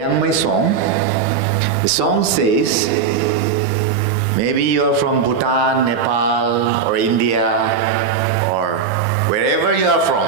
My song. The song says, maybe you are from Bhutan, Nepal, or India, or wherever you are from.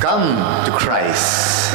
Come to Christ.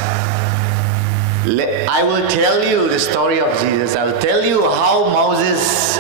I will tell you the story of Jesus. I will tell you how Moses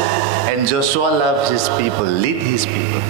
and Joshua loved his people, lead his people.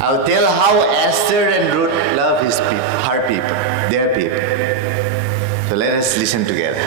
I will tell how Esther and Ruth love his people, her people, their people. So let us listen together.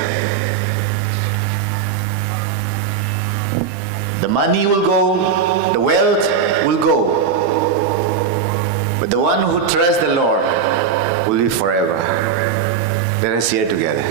The money will go, the wealth will go, but the one who trusts the Lord will be forever. Let us hear together.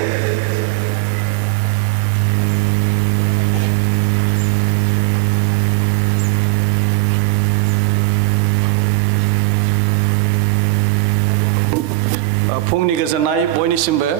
फुंनि गोजोननाय बयनिसिमबो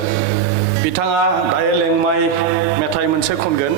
बिथाङा दायो लेंमाय मेथाइ मोनसे खनगोन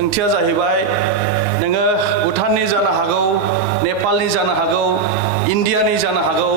ओंथिया जाहैबाय नोङो भुटाननि जानो हागौ नेपालनि जानो हागौ इन्डियानि जानो हागौ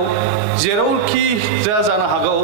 जेरावखि जानो हागौ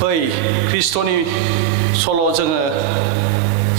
फै ख्रिस्ट'नि सल' जोङो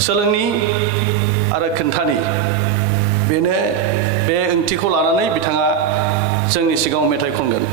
सोलोंनि आरो खोन्थानि बेनो बे ओंथिखौ लानानै बिथाङा जोंनि सिगाङाव मेथाइ खनगोन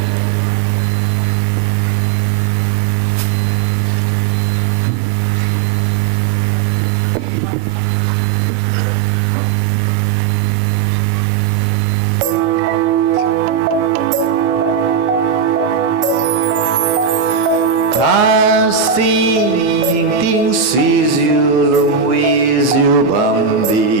Seeing things sees you, Louise, you bandi.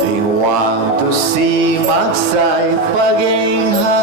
Ting want to see magsay paging ha.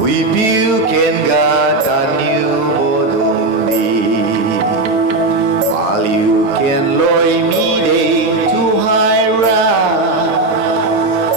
We view can got a new bodundi. While you can loy me day to Hyra.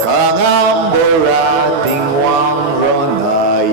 Kangambora ting wang ronay.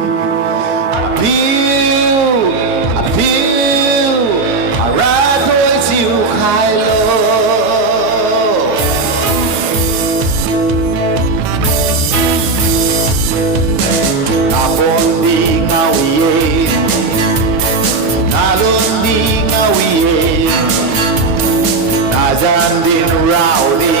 Zandin Rowdy,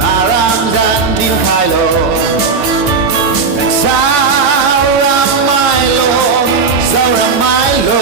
Naram Zandin Kylo, Sarah Milo, Sarah Milo,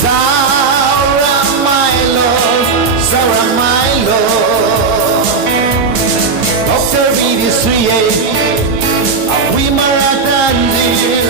Sarah Milo, Sarah Milo, Dr. BD3A, we Maratanzil,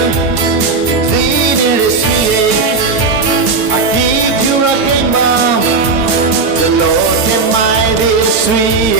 Zidin is 3A. The Lord can mighty sweet,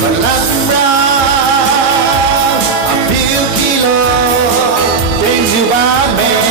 but last round a few kilos brings you by man.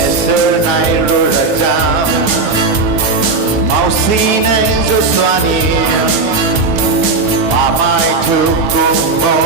Esther Nairo Rajam, Mausina and Joswani, Mamai Tukumo.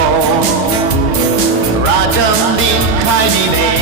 Rajam din kainine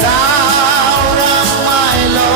Saura Milo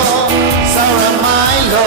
Saura Milo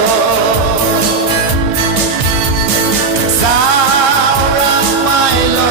Saura Milo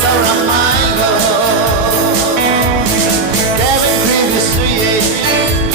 Saura Milo Kevin Previous 3-8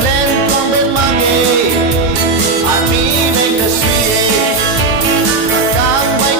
Glenn Combin Mange I mean make the 3-8 Come by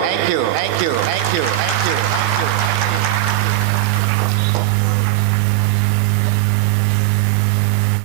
Thank you. Thank you. Thank you. Thank you. Thank you.